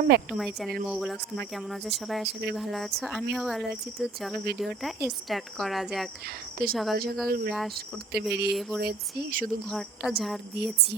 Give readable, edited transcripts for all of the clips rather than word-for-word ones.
Welcome back to my channel Mou blogs. তোমরা কেমন আছো সবাই? আশা করি ভালো আছো, আমিও ভালো আছি। তো চলো ভিডিওটা স্টার্ট করা যাক। তো সকাল সকাল ব্রাশ করতে বেরিয়ে পড়েছি, শুধু ঘরটা ঝাড় দিয়েছি,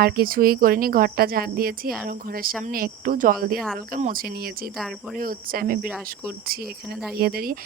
আর কিছুই করিনি। ঘরটা ঝাড় দিয়েছি আর ঘরের সামনে একটু জল দিয়ে হালকা মুছে নিয়েছি। তারপরে হচ্ছে আমি ব্রাশ করছি এখানে দাঁড়িয়ে দাঁড়িয়ে।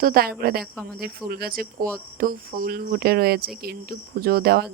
তো তারপরে দেখো আমাদের ফুল গাছে কত ফুল ফুটে রয়েছে, কিন্তু পুজো দেওয়ার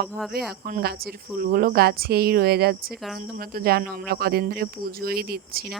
অভাবে এখন গাছের ফুলগুলো গাছেই রয়ে যাচ্ছে। কারণ তোমরা তো জানো আমরা কদিন ধরে পুজোই দিচ্ছি না,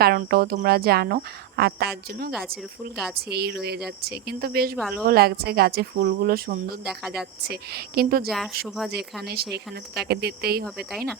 কারণটাও তোমরা জানো। আর তার জন্য গাছের ফুল গাছেই রয়ে যাচ্ছে, কিন্তু বেশ ভালোও লাগছে, গাছে ফুলগুলো সুন্দর দেখা যাচ্ছে। কিন্তু যার শোভা যেখানে সেইখানে তো তাকে দিতেই হবে, তাই না?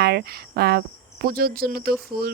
আর পুজোর জন্য তো ফুল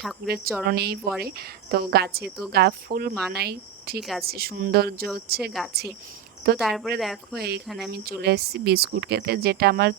ঠাকুরের চরণেই পড়ে, তো গাছে তো ফুল মানাই, ঠিক আছে, সৌন্দর্য হচ্ছে গাছে। তো তারপরে দেখো এইখানে আমি চলে এসেছি বিস্কুট খেতে, যেটা আমার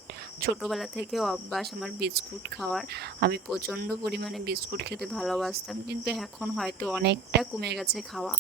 ছোটোবেলা থেকে অভ্যাস আমার বিস্কুট খাওয়ার। আমি প্রচণ্ড পরিমাণে বিস্কুট খেতে ভালোবাসতাম, কিন্তু এখন হয়তো অনেকটা কমে গেছে খাওয়া।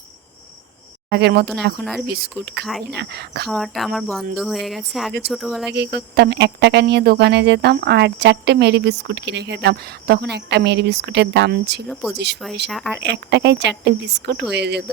আগের মতন এখন আর বিস্কুট খাই না, খাওয়াটা আমার বন্ধ হয়ে গেছে। আগে ছোটোবেলায় কী করতাম, 1 টাকা নিয়ে দোকানে যেতাম আর 4টে মেরি বিস্কুট কিনে খেতাম। তখন একটা মেরি বিস্কুটের দাম ছিল 25 পয়সা, আর 1 টাকায় 4টে বিস্কুট হয়ে যেত।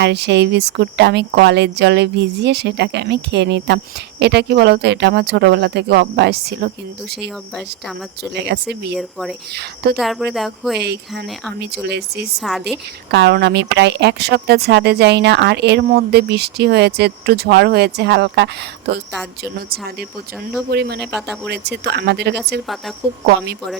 আর সেই বিস্কুটটা আমি কলের জলে ভিজিয়ে সেটাকে আমি খেয়ে নিতাম। এটা কি বলতো, এটা আমার ছোটোবেলা থেকে অভ্যাস ছিল, কিন্তু সেই অভ্যাসটা আমার চলে গেছে বিয়ের পরে। তো তারপরে দেখো এইখানে আমি চলে এসেছি ছাদে, কারণ আমি প্রায় 1 সপ্তাহ ছাদে যাই না। আর এর মধ্যে বৃষ্টি হয়েছে, একটু ঝড় হয়েছে হালকা, তো তার জন্য ছাদে প্রচণ্ড পরিমাণে পাতা পড়েছে। তো আমাদের গাছের পাতা খুব কমই পড়ে,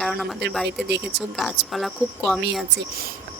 কারণ আমাদের বাড়িতে দেখেছো গাছপালা খুব কমই আছে।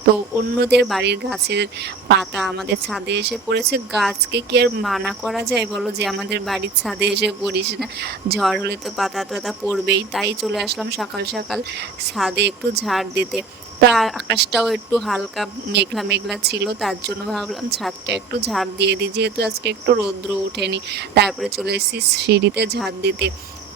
তো অন্যদের বাড়ির গাছের পাতা আমাদের ছাদে এসে পড়েছে, গাছকে কি আর মানা করা যায় বলো যে আমাদের বাড়ির ছাদে এসে পড়িস না? ঝড় হলে তো পাতা টাতা পড়বেই, তাই চলে আসলাম সকাল সকাল ছাদে একটু ঝাড় দিতে। তো আকাশটাও একটু হালকা মেঘলা মেঘলা ছিল, তার জন্য ভাবলাম ছাদটা একটু ঝাড় দিয়ে দিই, যেহেতু আজকে একটু রৌদ্র ওঠেনি। তারপরে চলে এসেছি সিঁড়িতে ঝাড় দিতে,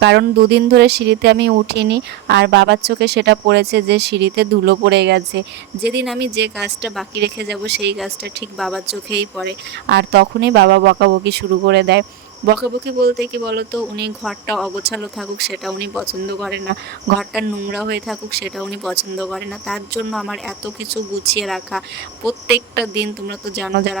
কারণ 2 দিন ধরে সিঁড়িতে আমি উঠিনি। আর বাবার চোখে সেটা পড়েছে যে সিঁড়িতে ধুলো পড়ে গেছে। যেদিন আমি যে কাজটা বাকি রেখে যাব সেই কাজটা ঠিক বাবার চোখেই পড়ে, আর তখনই বাবা বকাবকি শুরু করে দেয়। বকাবকি বলতে কি বলতো, উনি ঘরটা অগোছালো থাকুক সেটা উনি পছন্দ করে না, ঘরটা নোংরা হয়ে থাকুক সেটা উনি পছন্দ করে না। তার জন্য আমার এত কিছু গুছিয়ে রাখা প্রত্যেকটা দিন, তোমরা তো জানো যারা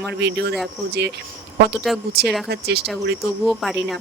আমার ভিডিও দেখো যে কতটা গুছিয়ে রাখার চেষ্টা করি, তবুও পারি না।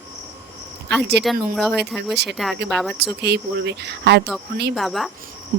আর যেটা নোংরা হয়ে থাকবে সেটা আগে বাবার চোখেই পড়বে, আর তখনই বাবা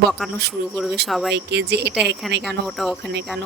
বকানো শুরু করবে সবাইকে যে এটা এখানে কেন, ওটা ওখানে কেন।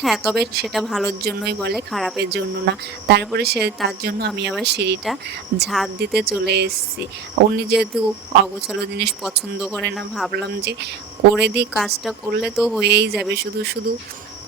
হ্যাঁ, তবে সেটা ভালোর জন্যই বলে, খারাপের জন্য না। তারপরে তার জন্য আমি আবার সিঁড়িটা ঝাড় দিতে চলে এসেছি। উনি যেহেতু অগোছালো জিনিস পছন্দ করে না, ভাবলাম যে করে দিই, কাজটা করলে তো হয়েই যাবে, শুধু শুধু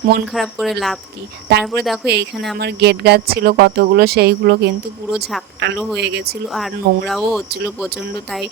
মন খারাপ করে লাভ কি। তারপরে দেখো এইখানে আমার গেট গাছ ছিল কতগুলো, সেইগুলো কিন্তু পুরো ঝাঁকটালো হয়ে গেছিলো আর নোংরাও হচ্ছিলো প্রচণ্ড, তাই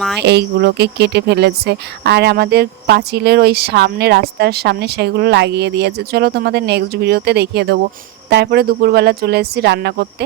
মা এইগুলোকে কেটে ফেলেছে। আর আমাদের পাঁচিলের ওই সামনে, রাস্তার সামনে সেগুলো লাগিয়ে দিয়েছে। চলো তোমাদের নেক্সট ভিডিওতে দেখিয়ে দেবো। তারপরে দুপুরবেলা চলে এসেছি রান্না করতে,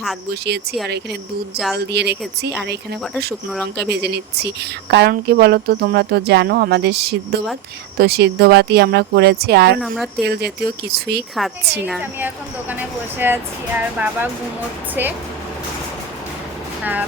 ভাত বসিয়েছি আর এখানে দুধ জাল দিয়ে রেখেছি, আর এখানে কটা শুকনো লঙ্কা ভেজে নিচ্ছি। কারণ কি বলো তো, তোমরা তো জানো আমাদের সিদ্ধ ভাত, তো সিদ্ধ ভাতই আমরা করেছি, আর আমরা তেল জাতীয় কিছুই খাচ্ছি না। আমি এখন দোকানে বসে আছি আর বাবা ঘুমোচ্ছে।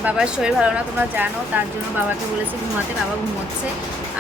বাবার শরীর ভালো না তোমরা জানো, তার জন্য বাবাকে বলেছি ঘুমাতে, বাবা ঘুমোচ্ছে।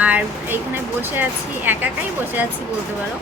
আর এইখানে বসে আছি, একাই বসে আছি বলতে পারো,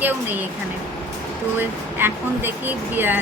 কেউ নেই এখানে। তো এখন দেখি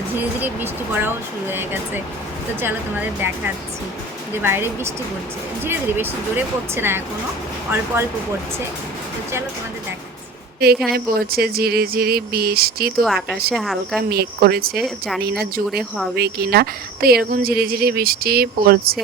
ঝিরিঝিরি বৃষ্টি পড়াও শুরু হয়ে গেছে। তো চলো তোমাদের দেখাচ্ছি যে বাইরে বৃষ্টি পড়ছে, ধীরে ধীরে, বেশি জোরে পড়ছে না, এখনও অল্প অল্প পড়ছে। তো চলো তোমাদের দেখাচ্ছি। এখানে পড়ছে ঝিরিঝিরি বৃষ্টি, তো আকাশে হালকা মেঘ করেছে, জানি না জোরে হবে কিনা। তো এরকম ঝিরিঝিরি বৃষ্টি পড়ছে।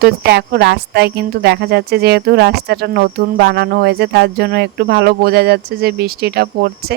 তো দেখো রাস্তায় কিন্তু দেখা যাচ্ছে, যেহেতু রাস্তাটা নতুন বানানো হয়েছে তার জন্য একটু ভালো বোঝা যাচ্ছে যে বৃষ্টিটা পড়ছে।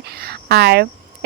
আর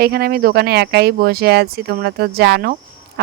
এখানে আমি দোকানে একাই বসে আছি, তোমরা তো জানো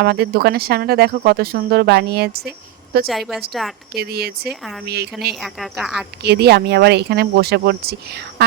আমাদের দোকানের সামনেটা দেখো কত সুন্দর বানিয়েছে। তো চারিপাশটা আটকে দিয়েছে, আর আমি এখানে একা একা আটকে দিয়ে আমি আবার এইখানে বসে পড়ছি।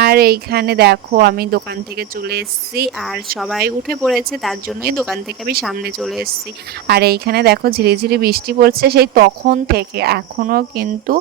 আর এইখানে দেখো আমি দোকান থেকে চলে এসেছি আর সবাই উঠে পড়েছে, তার জন্যই দোকান থেকে আমি সামনে চলে এসেছি। আর এইখানে দেখো ঝিরিঝিরি বৃষ্টি পড়ছে সেই তখন থেকে, এখনও কিন্তু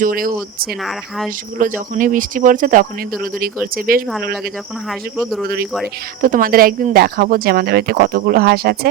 জোরেও হচ্ছে না। আর হাঁসগুলো যখনই বৃষ্টি পড়ছে তখনই দৌড়োদৌড়ি করছে, বেশ ভালো লাগে যখন হাঁসগুলো দৌড়োদৌড়ি করে। তো তোমাদের একদিন দেখাবো যে আমাদের বাড়িতে কতগুলো হাঁস আছে।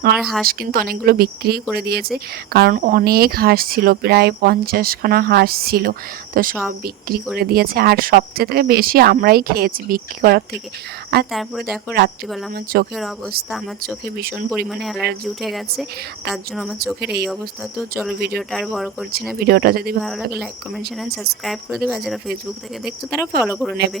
আর হাঁস কিন্তু অনেকগুলো বিক্রি করে দিয়েছে, কারণ অনেক হাঁস ছিল, প্রায় 50খানা হাঁস ছিল। তো সব বিক্রি করে দিয়েছে, আর সবচেয়ে থেকে বেশি আমরাই খেয়েছি বিক্রি করার থেকে। আর তারপরে দেখো রাত্রিবেলা আমার চোখের অবস্থা, আমার চোখে ভীষণ পরিমাণে অ্যালার্জি উঠে গেছে, তার জন্য আমার চোখের এই অবস্থা। তো চলো ভিডিওটা আর বড় করছি না, ভিডিওটা যদি ভালো লাগে লাইক কমেন্ট শেয়ার সাবস্ক্রাইব করে দেবে, আর যারা ফেসবুক থেকে দেখছো তারা ফলো করে নেবে।